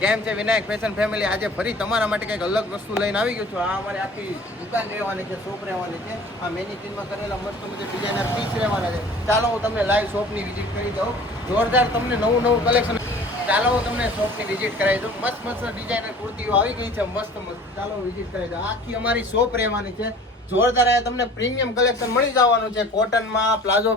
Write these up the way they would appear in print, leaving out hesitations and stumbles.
કેમ છે Vinayak fashion family? આજે ફરી તમારા માટે કંઈક અલગ વસ્તુ લઈને આવી ગયો છું. આ અમારી આખી દુકાન રહેવાની છે, શોપ રહેવાની છે. આ મેનિક્વિનમાં કરેલા મસ્ત મસ્ત ડિઝાઇનર પીસ રહેવાના છે. ચાલો હું તમને લાઈવ શોપની વિઝિટ કરી દઉં. જોરદાર તમને નવું કલેક્શન. ચાલો હું તમને શોપની વિઝિટ કરાવી દઉં. મસ્ત મસ્ત ડિઝાઇનર કુર્તીઓ આવી ગઈ છે, મસ્ત મસ્ત. ચાલો વિઝિટ કરાવી દઉં. આખી અમારી શોપ રહેવાની છે. જોરદાર તમને પ્રીમિયમ કલેક્શન મળી જવાનું છે. કોટનમાં, પ્લાઝો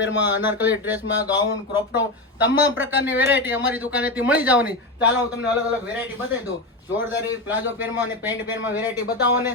પેરમાં, અનારકલી ડ્રેસમાં, ગાઉન, ક્રોપ ટોપ, તમામ પ્રકારની વેરાયટી અમારી દુકાનેથી મળી જવાની. ચાલો હું તમને અલગ અલગ વેરાયટી બતાવી દઉં. જોરદાર એવી પ્લાઝો પેરમાં અને પેન્ટ પેરમાં વેરાયટી બતાવો ને.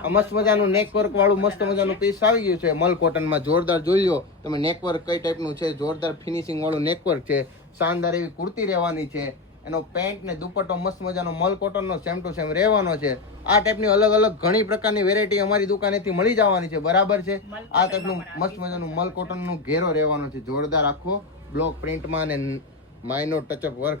મસ્ત મજાનું નેક વર્ક વાળું મસ્ત મજાનું પીસ આવી ગયું છે મલ કોટનમાં. જોરદાર જોઈ લો તમે નેક વર્ક કઈ ટાઈપનું છે. જોરદાર ફિનિશિંગ વાળું નેક વર્ક છે. શાનદાર એવી કુર્તી રહેવાની છે. એનો પેન્ટ ને દુપટ્ટો મસ્ત મજાનો મલ કોટનનો સેમ ટુ સેમ રહેવાનો છે. આ ટાઈપની અલગ અલગ ઘણી પ્રકારની વેરાયટી અમારી દુકાનેથી મળી જવાની છે. બરાબર છે. આ ટાઈપનું મસ્ત મજાનું મલ કોટનનો ઘેરો રહેવાનો છે. જોરદાર આખો બ્લોક પ્રિન્ટમાં અને માઇનોર ટચઅપ વર્ક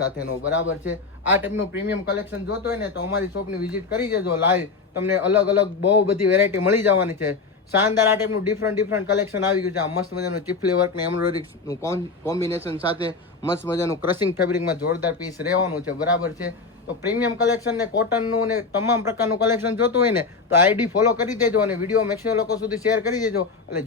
સાથેનો. બરાબર છે. આ ટાઈપનું પ્રીમિયમ કલેક્શન જોતો હોય ને તો અમારી શોપની વિઝિટ કરી દેજો. લાઈવ તમને અલગ અલગ બહુ બધી વેરાયટી મળી જવાની છે. શાનદાર આ ટાઈપનું ડિફરન્ટ કલેક્શન આવી ગયું છે. આ મસ્ત મજાનું ચીફલી વર્ક ને એમ્બ્રોઇડરીનું કોમ્બિનેશન સાથે મસ્ત મજાનું ક્રશિંગ ફેબ્રિકમાં જોરદાર પીસ રહેવાનું છે. બરાબર છે. તો પ્રીમિયમ કલેક્શન ને કોટનનું ને તમામ પ્રકારનું કલેક્શન જોતું હોય ને તો આઈડી ફોલો કરી દેજો અને વિડીયો મેક્સિમમ લોકો સુધી શેર કરી દેજો. એટલે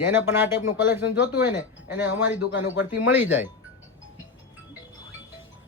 જેને પણ આ ટાઈપનું કલેક્શન જોતું હોય ને એને અમારી દુકાન ઉપરથી મળી જાય.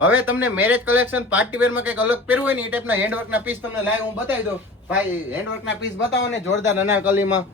હવે તમને મેરેજ કલેક્શન પાર્ટી વેરમાં કંઈક અલગ પહેરવું હોય ને એ ટાઈપના હેન્ડવર્કના પીસ તમને લાઈવ હું બતાવી દઉં. ભાઈ હેન્ડવર્કના પીસ બતાવો ને. જોરદાર અનારકલીમાં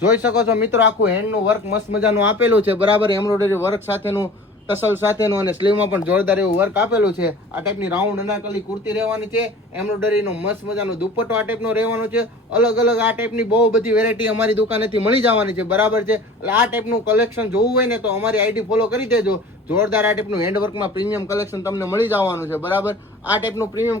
જોઈ શકો છો મિત્રો, આખું હેન્ડનું વર્ક મસ્ત મજાનું આપેલું છે. બરાબર એમ્બ્રોઇડરી વર્ક સાથેનું, ટસલ સાથેનું અને સ્લીવમાં પણ જોરદાર એવું વર્ક આપેલું છે. આ ટાઈપની રાઉન્ડ અનારકલી કુર્તી રહેવાની છે. એમ્બ્રોઇડરીનો મસ્ત મજાનો દુપટ્ટો આ ટાઈપનો રહેવાનો છે. અલગ અલગ આ ટાઈપની બહુ બધી વેરાયટી અમારી દુકાનેથી મળી જવાની છે. બરાબર છે. એટલે આ ટાઈપનું કલેક્શન જોવું હોય ને તો અમારી આઈડી ફોલો કરી દેજો. જોરદાર આ ટાઈપનું હેન્ડવર્કમાં પ્રીમિયમ કલેક્શન તમને મળી જવાનું છે. બરાબર. આ ટાઈપનું પ્રીમિયમ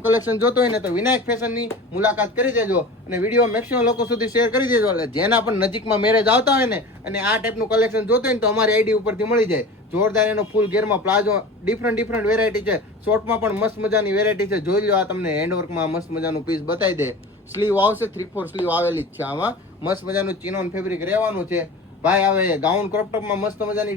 કલેક્શન જોતો હોય ને તો વિનાયક ફેશનની મુલાકાત કરી દેજો અને વિડીયો મેક્સિમમ લોકો સુધી શેર કરી દેજો. એટલે જેના પણ નજીકમાં મેરેજ આવતા હોય ને અને આ ટાઈપનું કલેક્શન જોતો હોય ને તો અમારી આઈડી ઉપરથી મળી જાય. જોરદાર એનો ફૂલ ગેરમાં પ્લાઝો ડિફરન્ટ વેરાયટી છે. શોર્ટમાં પણ મસ્ત મજાની વેરાયટી છે. જોઈ લો આ તમને હેન્ડવર્કમાં મસ્ત મજાનું પીસ બતાવી દે. સ્લીવ આવશે, 3/4 સ્લીવ આવેલી જ છે. આમાં મસ્ત મજાનું ચિનોન ફેબ્રિક રહેવાનું છે. ભાઈ હવે ગાઉન ક્રોપ ટોપમાં મસ્ત મજાની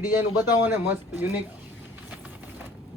ડિઝાઇન બતાવો ને. મસ્ત યુનિક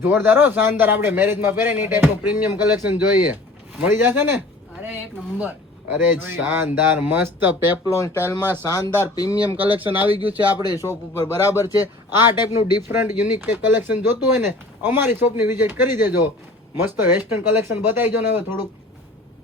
જોરદાર હો, શાનદાર. આપણે મેરેજમાં પહેરે ને એ ટાઈપનું પ્રીમિયમ કલેક્શન જોઈએ મળી જશે ને. અરે એક નંબર. અરે શાનદાર મસ્ત પેપ્લોન સ્ટાઇલમાં શાનદાર પ્રીમિયમ કલેક્શન આવી ગયું છે આપણે શોપ ઉપર. બરાબર છે. આ ટાઈપનું ડિફરન્ટ યુનિક કલેક્શન જોતું હોય ને અમારી શોપની વિઝિટ કરી દેજો. મસ્ત વેસ્ટર્ન કલેક્શન બતાવીજો ને. હવે થોડુંક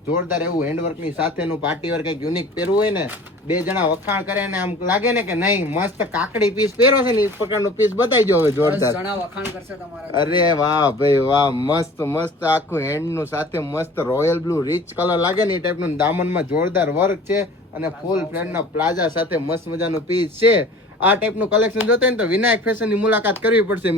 જોરદાર એવું હેન્ડવર્કની સાથેનું પાર્ટી વેર કંઈક યુનિક પહેરવું હોય ને, બે જણા વખાણ કરે ને આમ લાગે ને કે નહીં મસ્ત કાકડી પીસ પહેરો છે ને એ પ્રકારનું પીસ બતાવી જો હવે. જોરદાર વખાણ કરશે તમારા. અરે વાહ ભાઈ વાહ, મસ્ત મસ્ત આખું હેન્ડનું સાથે મસ્ત રોયલ બ્લુ રીચ કલર લાગે ને એ ટાઈપનું દામનમાં જોરદાર વર્ક છે અને ફૂલ ફ્રેન્ડના પ્લાઝા સાથે મસ્ત મજાનું પીસ છે. આ ટાઈપનું કલેક્શન જોતો હોય ને તો વિનાયક ફેશનની મુલાકાત કરવી પડશે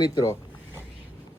મિત્રો.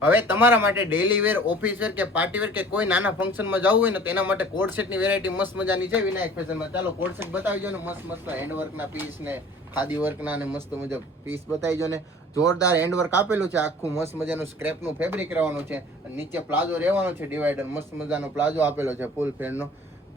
હવે તમારા માટે ડેલી વેર, ઓફિસ વેર કે પાર્ટી વેર કે કોઈ નાના ફંક્શનમાં જવું હોય ને તો એના માટે કોડ સેટની વેરાયટી મસ્ત મજાની છે વિનાયક ફેશનમાં. ચાલો કોડ સેટ બતાવી જો ને. મસ્ત મસ્ત હેન્ડવર્કના પીસ ને ખાદી વર્કના ને મસ્ત મજા પીસ બતાવી જો ને. જોરદાર હેન્ડવર્ક આપેલું છે. આખું મસ્ત મજાનું સ્ક્રેપનું ફેબ્રિક રહેવાનું છે. નીચે પ્લાઝો રહેવાનો છે ડિવાઈડર. મસ્ત મજાનો પ્લાઝો આપેલો છે ફૂલ ફ્રેન્ડનો.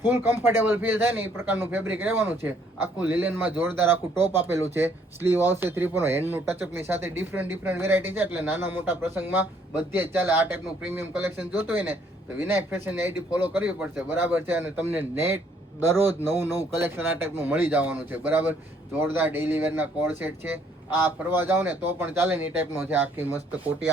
ફૂલ કમ્ફર્ટેબલ ફીલ થાય ને એ પ્રકારનું ફેબ્રિક રહેવાનું છે. આખું લિલેનમાં જોરદાર આખું ટોપ આપેલું છે. સ્લીવ આવશે 3/4 હેન્ડનું ટચઅપની સાથે ડિફરન્ટ વેરાયટી છે. એટલે નાના મોટા પ્રસંગમાં બધે જ ચાલે. આ ટાઈપનું પ્રીમિયમ કલેક્શન જોતું હોય ને તો વિનાયક ફેશનની આઈડી ફોલો કરવી પડશે. બરાબર છે. અને તમને નેટ દરરોજ નવું કલેક્શન આ ટાઈપનું મળી જવાનું છે. બરાબર. જોરદાર ડેલી વેરના કોડ સેટ છે. આ ફરવા જાવ ને તો પણ ચાલે ને એ ટાઈપનો છે. આખી મસ્ત કોટી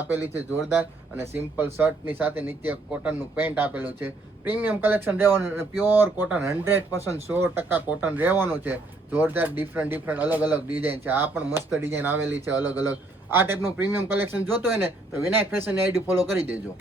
આપેલી છે જોરદાર અને સિમ્પલ શર્ટની સાથે નીચે કોટનનું પેન્ટ આપેલું છે. પ્રીમિયમ કલેક્શન રહેવાનું અને પ્યોર કોટન 100% 100% કોટન રહેવાનું છે. જોરદાર ડિફરન્ટ અલગ અલગ ડિઝાઇન છે. આ પણ મસ્ત ડિઝાઇન આવેલી છે અલગ અલગ. આ ટાઈપનું પ્રીમિયમ કલેક્શન જોતો હોય ને તો વિનાયક ફેશનની આઈડી ફોલો કરી દેજો.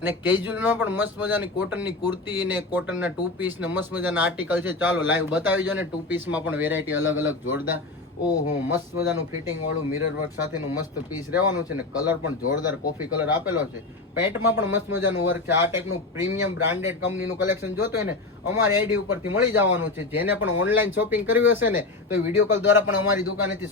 અને કેઝ્યુઅલમાં પણ મસ્ત મજાની કોટનની કુર્તી ને કોટનના 2 પીસ ને મસ્ત મજાના આર્ટિકલ છે. ચાલો લાઈવ બતાવી જો ને. 2 પીસમાં પણ વેરાયટી અલગ અલગ જોરદાર. ઓહો, મસ્ત મજાનું ફિટિંગ વાળું મિરર વર્ક સાથેનું મસ્ત પીસ રહેવાનું છે ને કલર પણ જોરદાર કોફી કલર આપેલો છે. પેન્ટમાં પણ મસ્ત મજાનું વર્ક છે. આ ટાઈપનું પ્રીમિયમ બ્રાન્ડેડ કંપનીનું કલેક્શન જોતો હોય ને અમારી આઈડી ઉપરથી મળી જવાનું છે. જેને પણ ઓનલાઈન શોપિંગ કરવી હશે ને તો વિડીયો કોલ દ્વારા પણ અમારી દુકાનેથી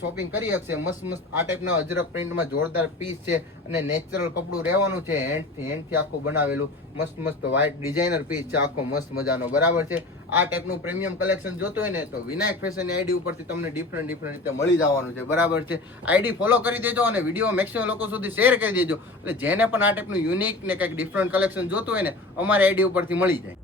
શોપિંગ કરી શકશે. મસ્ત આ ટાઈપના અજરક પ્રિન્ટમાં જોરદાર પીસ છે. અને નેચરલ કપડું રહેવાનું છે, હેન્ડથી આખું બનાવેલું મસ્ત મસ્ત વ્હાઇટ ડિઝાઇનર પીસ છે, આખો મસ્ત મજાનો, બરાબર છે. આ ટાઈપનું પ્રીમિયમ કલેક્શન જોતું હોય ને તો વિનાયક ફેશન આઈડી ઉપરથી તમને ડિફરન્ટ રીતે મળી જવાનું છે, બરાબર છે. આઈડી ફોલો કરી દેજો અને વિડીયો મેક્સિમમ લોકો સુધી શેર કરી દેજો, એટલે જેને પણ આ ટાઈપનું યુનિક ને કંઈક ડિફરન્ટ કલેક્શન જોતું હોય ને અમારી આઈડી ઉપરથી મળી જાય.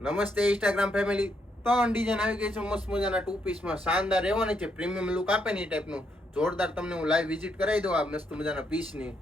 નમસ્તે ઇન્સ્ટાગ્રામ ફેમિલી. 3 ડિઝાઇન આવી ગઈ છે મસ્ત મજાના 2 પીસમાં, શાનદાર રહેવાની છે, પ્રીમિયમ લુક આપે ને એ ટાઈપનું જોરદાર. તમને હું લાઈવ વિઝિટ કરાવી દઉં આ મસ્ત મજાના પીસની.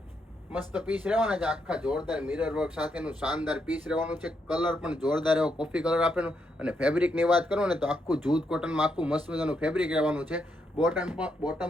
મસ્ત પીસ રહેવાના છે, આખા જોરદાર મિરર વર્ક સાથેનું શાનદાર પીસ રહેવાનું છે. કલર પણ જોરદાર એવો કોફી કલર આપેલો, અને ફેબ્રિકની વાત કરું ને તો આખું જૂત કોટનમાં આખું મસ્ત મજાનું ફેબ્રિક રહેવાનું છે. બોટમ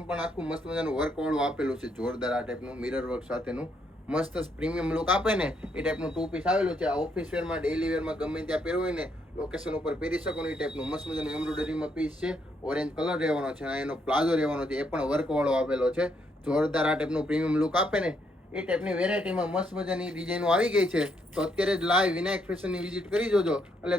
પણ આખું મસ્ત મજાનું વર્ક વાળું આપેલું છે, જોરદાર આ ટાઈપનું મિરર વર્ક સાથેનું મસ્ત પ્રીમિયમ લુક આપે ને એ ટાઈપનું 2 પીસ આવેલું છે. આ ઓફિસ વેરમાં, ડેઈલી વેરમાં ગમે ત્યાં પહેરવું હોય ને લોકેશન ઉપર પહેરી શકો ને એ ટાઈપનું મસ્ત મજાનું એમ્બ્રોઇડરીમાં પીસ છે. ઓરેન્જ કલર રહેવાનો છે, એનો પ્લાઝો રહેવાનો છે, એ પણ વર્ક વાળો આપેલો છે. જોરદાર આ ટાઈપનું પ્રીમિયમ લુક આપે ને એ ટાઈપની વેરાયટીમાં મસ્ત મજાની ડિઝાઇનો આવી ગઈ છે. તો અત્યારે જ લાઈવ વિનાયક ફેશનની વિઝિટ કરી જોજો, એટલે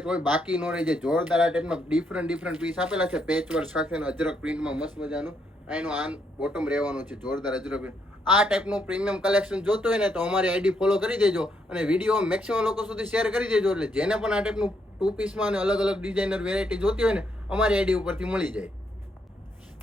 કોઈ બાકી ન રહી જાય. જોરદાર આ ટાઈપના ડિફરન્ટ પીસ આપેલા છે, પેચ વર્ક સાથેનો અજરક પ્રિન્ટમાં મસ્ત મજાનું. એનું આ બોટમ રહેવાનું છે, જોરદાર અજરક પ્રિન્ટ. આ ટાઈપનું પ્રીમિયમ કલેક્શન જોતું હોય ને તો અમારી આઈડી ફોલો કરી દેજો અને વિડીયો મેક્સિમમ લોકો સુધી શેર કરી દેજો, એટલે જેને પણ આ ટાઈપનું 2 પીસમાં અને અલગ અલગ ડિઝાઇનર વેરાયટી જોતી હોય ને અમારી આઈડી ઉપરથી મળી જાય.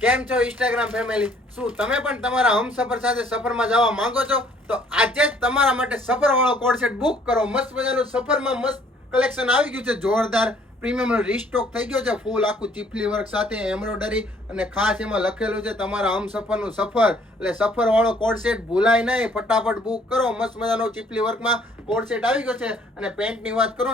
કેમ છો ઇન્સ્ટાગ્રામ ફેમિલી? શું તમે પણ તમારા હમસફર સાથે સફરમાં જવા માંગો છો? તો આજે જ તમારા માટે સફર વાળો કોડ સેટ બુક કરો. મસ્ત મજાનું સફરમાં મસ્ત કલેક્શન આવી ગયું છે, જોરદાર પ્રીમિયમ રીસ્ટોક થઈ ગયો છે, ફૂલ આખું ચીફલી વર્ક સાથે એમ્બ્રોઇડરી, અને ખાસ એમાં લખેલું છે તમારા હમસફરનું સફર, એટલે સફર વાળો કોડ સેટ ભૂલાય નહીં, ફટાફટ બુક કરો. મસ્ત મજાનો ચીફલી વર્કમાં કોડ સેટ આવી ગયો છે. અને પેન્ટની વાત કરો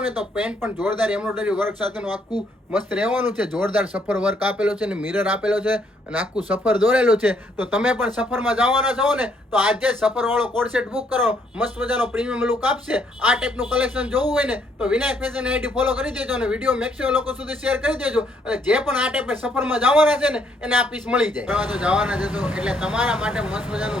ને તો પેન્ટ પણ જોરદાર એમ્બ્રોઇડરી વર્ક સાથેનું આખું મસ્ત રહેવાનું છે, જોરદાર સફર વર્ક આપેલો છે અને મિરર આપેલો છે અને આખું સફર દોરેલું છે. તો તમે પણ સફરમાં જવાના છો ને તો આજે જ સફર વાળો કોડ સેટ બુક કરો. મસ્ત મજાનો પ્રીમિયમ લુક આપશે. આ ટાઈપનું કલેક્શન જોવું હોય ને તો વિનાયક ફેશન આઈડી ફોલો કરી દેજો અને વિડીયો મેક્સિમમ લોકો સુધી શેર કરી દેજો, અને જે પણ આ ટાઈપે સફરમાં જવાના છે ને એને આ પીસ મળી જાય. તો જવાના છે તો એટલે તમારા માટે મસ્ત મજાનું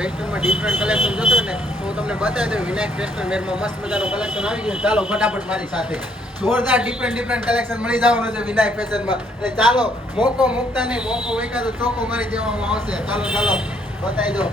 વેસ્ટર્નમાં ડિફરન્ટ કલેક્શન જોતો ને તો હું તમને બતાવી દઉં. વિનાયક વેસ્ટર્ન વેરમાં મસ્ત મજાનું કલેક્શન આવી ગયું. ચાલો ફટાફટ મારી સાથે જોરદાર ડિફરન્ટ કલેક્શન મળી જવાનું છે વિનાયક ફેશનમાં. એટલે ચાલો મોકો મૂકતા નહીં, મોકો મૂક્યા તો ચોખ્ખો મારી દેવામાં આવશે. ચાલો બતાવી દો.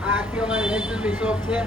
આ આખી અમારી વેસ્ટર્નની શોપ છે.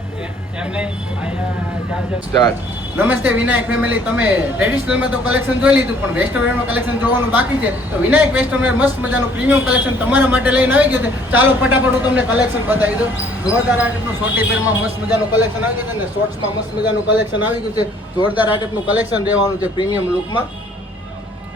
સ્ટાર્ટ. નમસ્તે વિનાયક ફેમિલી. તમે ટ્રેડિશનલમાં તો કલેક્શન જોઈ લીધું, પણ વેસ્ટર્ન વેરમાં કલેક્શન જોવાનું બાકી છે. તો વિનાયક વેસ્ટર્ન વેર મસ્ત મજાનું પ્રીમિયમ કલેક્શન તમારા માટે લઈને આવી ગયું છે. ચાલો ફટાફટ હું તમને કલેક્શન બતાવી દઉં. જોરદાર આ ટાઈપનું શોર્ટી પેરમાં મસ્ત મજાનું કલેક્શન આવી ગયું છે, અને શોર્ટ્સમાં મસ્ત મજાનું કલેક્શન આવી ગયું છે. જોરદાર આ ટાઈપનું કલેક્શન રહેવાનું છે પ્રીમિયમ લુકમાં.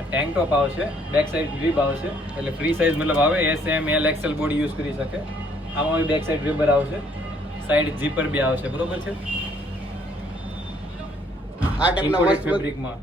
ટેન્ક ટોપ આવશે, બેક સાઈડ રિબ આવશે, એટલે ફ્રી સાઈઝ મતલબ આવે, S M L XL body use કરી શકે. આમાં બી બેક સાઈડ રિબર આવશે, સાઈડ ઝીપર બી આવશે, બરોબર છે. આ ટાઈપના મસ્ત ફેબ્રિકમાં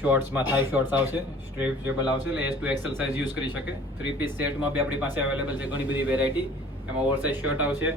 શોર્ટ્સમાં થાઈ શોર્ટ્સ આવશે, સ્ટ્રેચેબલ આવશે, એટલે S to XL size use કરી શકે. 3 પીસ સેટમાં બી આપણી પાસે અવેલેબલ છે ઘણી બધી વેરાયટી. એમાં ઓવરસાઇઝ શર્ટ આવશે,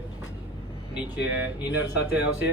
નીચે ઇનર સાથે આવશે,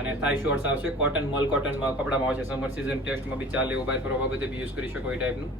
અને થાઈ શોર્ટ્સ આવશે. કોટન મલ કોટનમાં કપડામાં આવશે, સમર સિઝન ટેસ્ટમાં બી ચાલે એવું, બહાર ફરવા બધે બી યુઝ કરી શકો એ ટાઈપનું.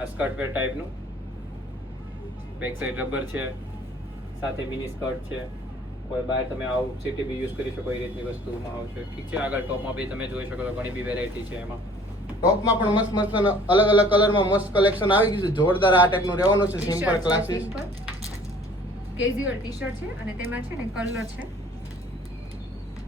આ સ્કર્ટ વેર ટાઈપનું, બેક સાઈડ રબર છે, સાથે મિની સ્કર્ટ છે. કોઈ બહાર તમે આઉટ સિટી બી યુઝ કરી શકો એ રીતની વસ્તુમાં આવશે. ઠીક છે. આગળ ટોપમાં બી તમે જોઈ શકો તો ઘણી બી વેરાયટી છે. એમાં ટોપમાં પણ મસ્ત અલગ અલગ કલરમાં મસ્ત કલેક્શન આવી ગયું છે. જોરદાર આ ટાઈપનું રહેવાનું છે, સિમ્પલ ક્લાસીસ કેઝ્યુઅલ ટી-શર્ટ છે, અને તેમાં છે ને કલર છે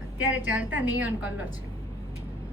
અત્યારે ચાલતા નિયોન કલર છે.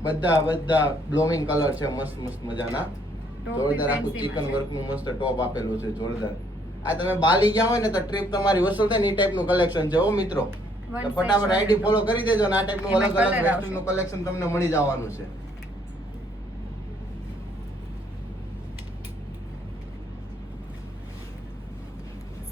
બધા બ્લોમિંગ કલર છે, મસ્ત મજાના. ટોપ જોરદાર આખું ફેન્સી ચિકન માં વર્કનું મસ્ત ટોપ આપેલું છે, જોરદાર. આ તમે બાલી ગયા હોય ને તો ટ્રીપ તમારી વસૂલ થાય ને એ ટાઈપનું કલેક્શન છે હો મિત્રો. તો ફટાફટ આઈડી ફોલો કરી દેજો અને આ ટાઈપનું એમાં અલગ અલગ colour વેસ્ટર્નનું કલેક્શન તમને મળી જવાનું છે.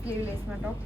સ્લીવલેસમાં ટોપ.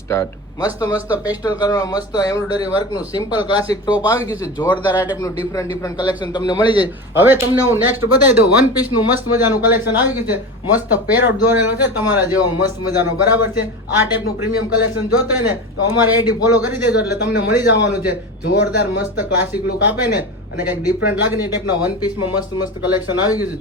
સ્ટાર્ટ. મસ્ત પેસ્ટલ કલરમાં મસ્ત એમ્બ્રોઇડરી વર્કનું સિમ્પલ ક્લાસિક ટોપ આવી ગયું છે. જોરદાર આ ટાઈપનું ડિફરન્ટ કલેક્શન તમને મળી જાય. હવે તમને હું નેક્સ્ટ બતાવી દઉં. 1 પીસનું મસ્ત મજાનું કલેક્શન આવી ગયું છે. મસ્ત પેરોટ દોરેલો છે તમારા જેવો મસ્ત મજાનો, બરાબર છે. આ ટાઈપનું પ્રીમિયમ કલેક્શન જોતો હોય ને તો અમારી આઈડી ફોલો કરી દેજો, એટલે તમને મળી જવાનું છે. જોરદાર મસ્ત ક્લાસિક લુક આપે ને અને કંઈક ડિફરન્ટ લાગે ને એ ટાઈપના 1 પીસમાં મસ્ત કલેક્શન આવી ગયું છે.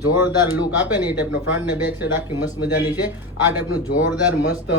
જોરદાર લુક આપે ને એ ટાઈપનો ફ્રન્ટ ને બેક સાઈડ આખી મસ્ત મજાની છે. આ ટાઈપનું જોરદાર મસ્ત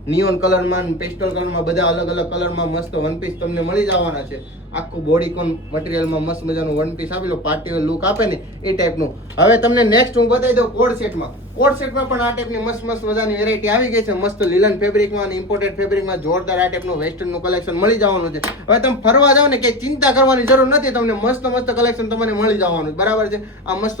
નિયોન કલરમાં પેસ્ટલ કલરમાં બધા અલગ અલગ કલરમાં મસ્ત વન પીસ તમને મળી જવાના છે. આખું બોડીકોન મટીરિયલમાં મસ્ત મજાનું વન પીસ આપેલું પાર્ટી વેર લુક આપે ને એ ટાઈપનું. હવે તમને નેક્સ્ટ હું બતાવી દઉં કોડ સેટમાં. કોડ સેટમાં પણ આ ટાઈપની મસ્ત મસ્ત મજાની વેરાયટી આવી ગઈ છે. મસ્ત લીલન ફેબ્રિકમાં અને ઇમ્પોર્ટેડ ફેબ્રિકમાં જોરદાર આ ટાઈપનું વેસ્ટર્નનું કલેક્શન મળી જવાનું છે. હવે તમે ફરવા જાઓ ને કે ચિંતા કરવાની જરૂર નથી, તમને મસ્ત મસ્ત કલેક્શન તમને મળી જવાનું છે. બરાબર છે. આ મસ્ત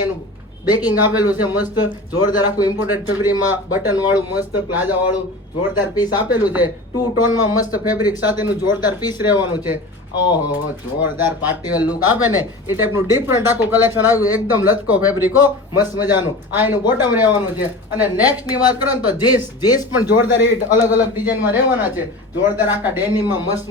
એનું બેકિંગ આપેલું છે, મસ્ત જોરદાર આખું ઇમ્પોર્ટેડ ફેબ્રિકમાં બટન વાળું મસ્ત પ્લાઝા વાળું જોરદાર પીસ આપેલું છે. 2 ટોનમાં મસ્ત ફેબ્રિક સાથેનું જોરદાર પીસ રહેવાનું છે. ઓહો જોરદાર પાર્ટી વેર લુક આપે ને એ ટાઈપનું ડિફરન્ટ આખું કલેક્શન આવ્યું. એકદમ લચકો ફેબ્રિક હો, મસ્ત મજાનું. આ એનું બોટમ રહેવાનું છે. અને નેક્સ્ટ ની વાત કરો ને તો જીન્સ પણ જોરદાર એવી અલગ અલગ ડિઝાઇનમાં રહેવાના છે. જોરદાર આખા ડેનીમાં મસ્ત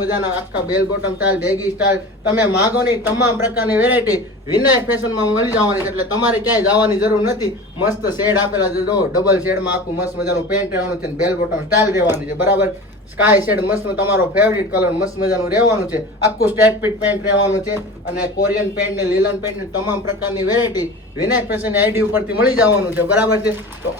મજાના આખા બેલ બોટમ સ્ટાઇલ, બેગી સ્ટાઇલ, તમે માંગો ની તમામ પ્રકારની વેરાયટી વિનાયક ફેશનમાં મળી જવાની છે. એટલે તમારે ક્યાંય જવાની જરૂર નથી. મસ્ત શેડ આપેલા છે, જો ડબલ શેડમાં આખું મસ્ત મજાનું પેન્ટ રહેવાનું છે, બેલ બોટમ સ્ટાઇલ રહેવાની છે. બરાબર. સ્કાય શેડ મસ્ત તમારો ફેવરિટ કલર મસ્ત મજાનું રહેવાનું છે. આખું સ્ટેટ ફિટ પેન્ટ રહેવાનું છે. અને કોરિયન પેન્ટ ને લીલન પેન્ટ ને તમામ પ્રકારની વેરાયટી વિનાયક ફેશન આઈડી ઉપરથી મળી જવાનું છે. બરાબર છે. તો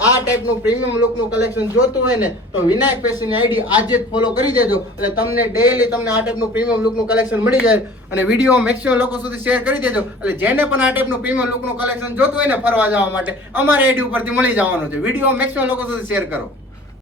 આ ટાઈપનું પ્રીમિયમ લુકનું કલેક્શન જોતું હોય ને તો વિનાયક ફેશન આઈડી આજે જ ફોલો કરી દેજો. એટલે તમને ડેઈલી તમને આ ટાઈપનું પ્રીમિયમ લુકનું કલેક્શન મળી જાય. અને વિડીયો મેક્સિમમ લોકો સુધી શેર કરી દેજો. એટલે જેને પણ આ ટાઈપનું પ્રીમિયમ લુકનું કલેક્શન જોતું હોય ને ફરવા જવા માટે અમારી આઈડી ઉપરથી મળી જવાનું છે. વિડીયો મેક્સિમમ લોકો સુધી શેર કરો.